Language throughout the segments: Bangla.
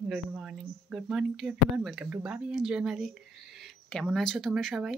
Good morning to everyone. Welcome to Babi and Joy Malik. কেমন আছো তোমরা সবাই?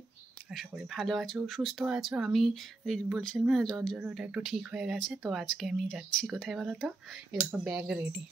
আশা করি ভালো আছো, সুস্থ আছো। আমি ওই বলছিলাম না জ্বর ওটা একটু ঠিক হয়ে গেছে। তো আজকে আমি যাচ্ছি কোথায় বলো তো? এরকম ব্যাগ রেডি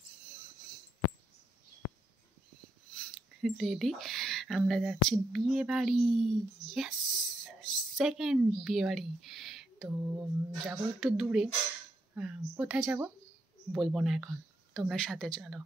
আমরা যাচ্ছি বিয়ে বাড়ি। ইয়েস, সেকেন্ড বিয়ে বাড়ি। তো যাবো একটু দূরে। কোথায় যাব বলবো না এখন, তোমরা সাথে চলো,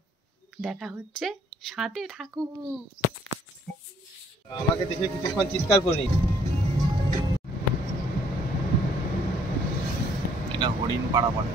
দেখা হচ্ছে, সাথে থাকো। আমাকে দেখে কিছুক্ষণ চিৎকার করি। এটা হরিণ পাড়া বলে।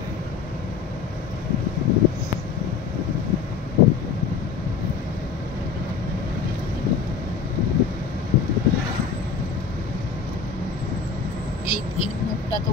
এই মুখটা তো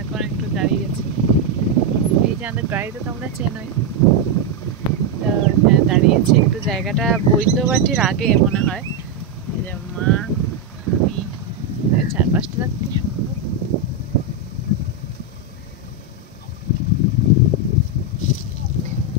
এখন একটু দাঁড়িয়েছি। এই যে আমাদের গাড়িতে তোমরা চেনোই, দাঁড়িয়েছি একটু। জায়গাটা বৈদ্যবাটির আগে মনে হয়। এই যে মা, আমি, চারপাশটা কি সুন্দর।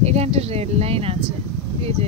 এখানে একটা রেল লাইন আছে। এই যে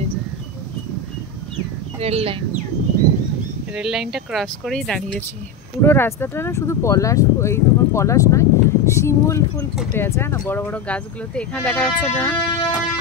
রেল লাইনটা ক্রস করেই দাঁড়িয়েছি। পুরো রাস্তাটা না শুধু পলাশ, এই তোমার পলাশ নয়, শিমুল ফুল ফুটে আছে না বড় বড় গাছগুলোতে। এখানে দেখা যাচ্ছে না,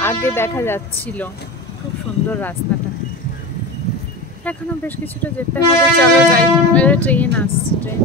আগে দেখা যাচ্ছিল। খুব সুন্দর রাস্তাটা। এখনো বেশ কিছুটা যেতে হবে, চলো যাই। ট্রেন আসছে, ট্রেন।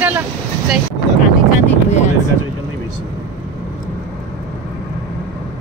চলো যাই। কানে কানে ঘুরে আছে।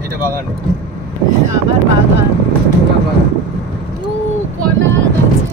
এটা বাগান, আবার বাগান। ও কলা গাছে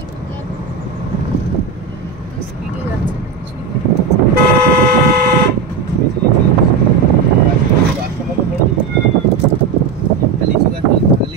স্পিডে যাচ্ছে।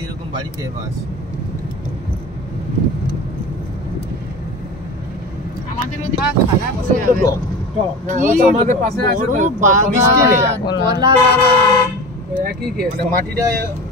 এরকম বাড়িতে বাস। আমাদের ওদিকে খারাপ হয়ে আমাদের পাশে আছে তো কলা বাগান। একই কেস, মানে মাটিটা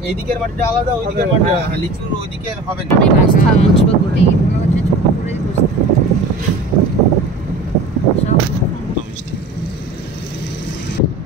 এইদিকের মাটিটা আলাদা, ওইদিকের মাটিটা লিচুর ওইদিকে হবে না। আমি বসে থাকবো ছোট করে, মনে হচ্ছে ছোট করেই বসে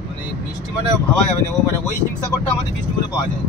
মানে বৃষ্টি মানে ভাবা যাবে না। ও মানে ওই হিমসাগরটা আমাদের বিষ্ণুপুরে পাওয়া যায়।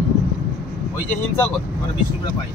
ওই যে হিমসাগর মানে বিষ্ণুপুরে পাই।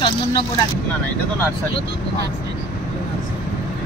চন্দননগর না না, এটা তো নার্সারি।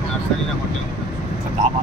নার্সারি না হোটেল, ধাবা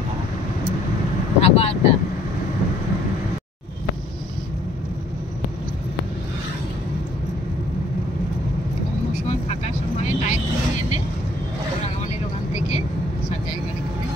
ধাবাটা। অন্য সময় ফাঁকা সময়ে টাইম নিয়ে এলে আমাদের ওখান থেকে সাজাই গাড়ি করে।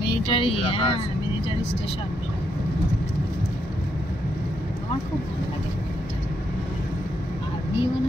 মিলিটারি, হ্যাঁ মিলিটারি স্টেশন। আমার খুব ভালো লাগে আর্মি, মানে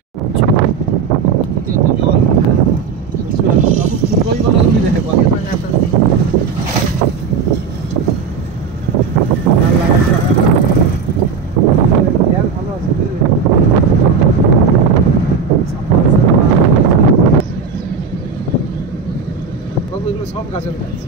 সব গাছের গাছ,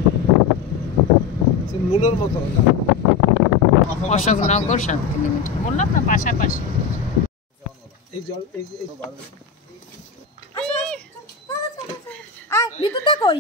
মূলের মতো। অশোকনগর 7 কিলোমিটার, বললাম না পাশাপাশি। এই জল এই বিদ্যুৎটা কই?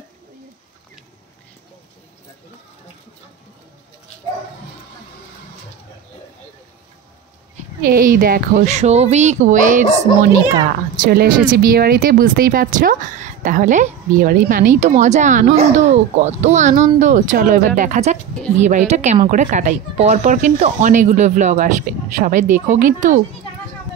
এই দেখো সৌভিক ওয়েডস মনিকা চলে এসেছি বিয়ে বাড়িতে, বুঝতেই পারছো। তাহলে বিয়ে বাড়ি মানেই তো মজা, আনন্দ, কত আনন্দ। চলো এবার দেখা যাক বিয়ে বাড়িটা কেমন করে কাটাই। পরপর কিন্তু অনেকগুলো ব্লগ আসবে, সবাই দেখো কিন্তু।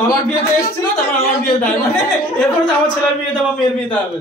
বাবার বিয়েতে এসেছিল, তারপর আমার বিয়েতে মানে এরপর তো আমার ছেলের বিয়েতে বা মেয়ের বিয়েতে হবে।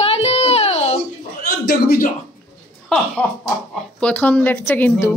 ভালো দেখবি তো প্রথম দেখছে কিন্তু,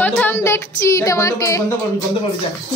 প্রথম দেখছি তোমাকে।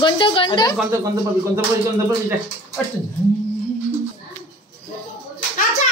গন্ধ আচ্ছা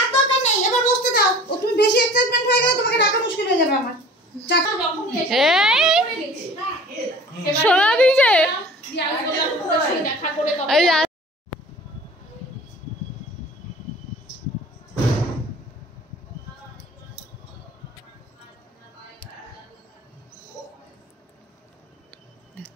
আর দরকার নেই, এবার বসতে দাও। তুমি বেশি এক্সাইটমেন্ট হয়ে গেলে তোমাকে ডাকা মুশকিল হয়ে যাবে আমার। শোনা দিছে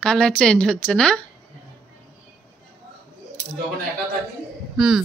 কালার চেঞ্জ হচ্ছে না? যখন একা থাকি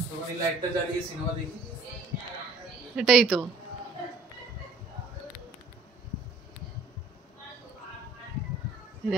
তখন এই লাইটটা জ্বালিয়ে সিনেমা দেখি। এটাই তো।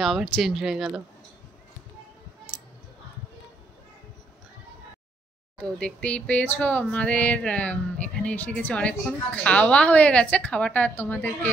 আবার চেঞ্জ হয়ে গেল। তো দেখতেই পেয়েছো আমাদের এখানে এসে গেছে অনেকক্ষণ, খাওয়া হয়ে গেছে। খাওয়াটা তোমাদেরকে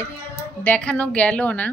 দেখানো গেল না,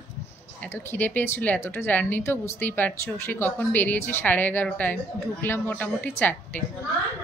এত খিদে পেয়েছিল, এতটা জার্নি তো বুঝতেই পারছো। সে কখন বেরিয়েছি 11:30টায়, ঢুকলাম মোটামুটি 4টে,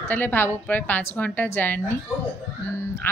তাহলে ভাবো প্রায় 5 ঘন্টা জার্নি।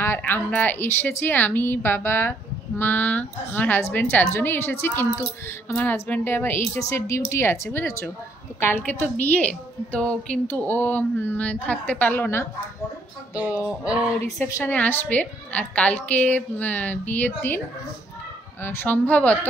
আর আমরা এসেছি, আমি, বাবা, মা, আমার হাজব্যান্ড, 4 জনই এসেছি। কিন্তু আমার হাজব্যান্ডে আবার এইচএসের ডিউটি আছে, বুঝেছো? তো কালকে তো বিয়ে, তো কিন্তু ও থাকতে পারলো না, তো ও রিসেপশানে আসবে। আর কালকে বিয়ের দিন সম্ভবত,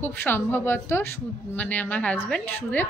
খুব সম্ভবত মানে আমার হাজব্যান্ড সুদেব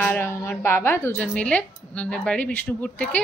আর আমার বাবা দুজন মিলে আমাদের বাড়ি বিষ্ণুপুর থেকে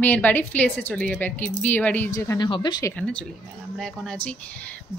মেয়ের বাড়ি প্লেসে চলে যাবে আর কি, বিয়ে বাড়ি যেখানে হবে সেখানে চলে যাবে। আমরা এখন আছি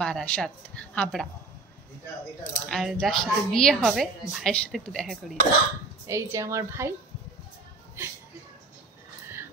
বারাসাত, হাবড়া। আর যার সাথে বিয়ে হবে ভাইয়ের সাথে একটু দেখা করি। এই যে আমার ভাই,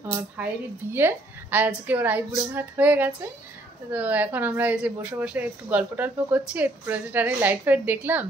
আমার ভাইয়েরই বিয়ে, আর আজকে ওর আইবুড়ো ভাত হয়ে গেছে। তো এখন আমরা এই যে বসে বসে একটু গল্প টল্প করছি, একটু প্রজেক্টারে লাইট ফাইট দেখলাম,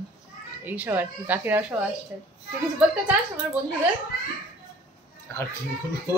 এইসব আর কি। বাকিরাও সব আসছে। তুই কিছু বলতে চাস আমার বন্ধুদের? আর কি বলবো?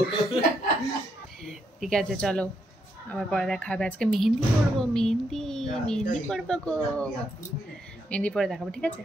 ঠিক আছে, চলো আবার পরে দেখা হবে। আজকে মেহেন্দি করবো, মেহেন্দি করবো গো, মেহেন্দি পরে দেখাবো, ঠিক আছে?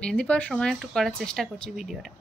মেহেন্দি পর সময় একটু করার চেষ্টা করছি ভিডিওটা।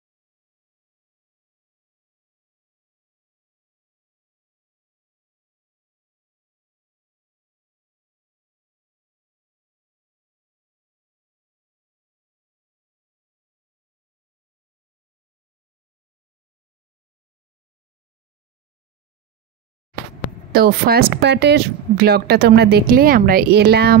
তো ফার্স্ট পার্টের ব্লগটা তোমরা দেখলে, আমরা এলাম,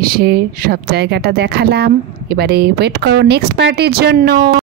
এসে সব জায়গাটা দেখালাম। এবারে ওয়েট করো নেক্সট পার্টের জন্য।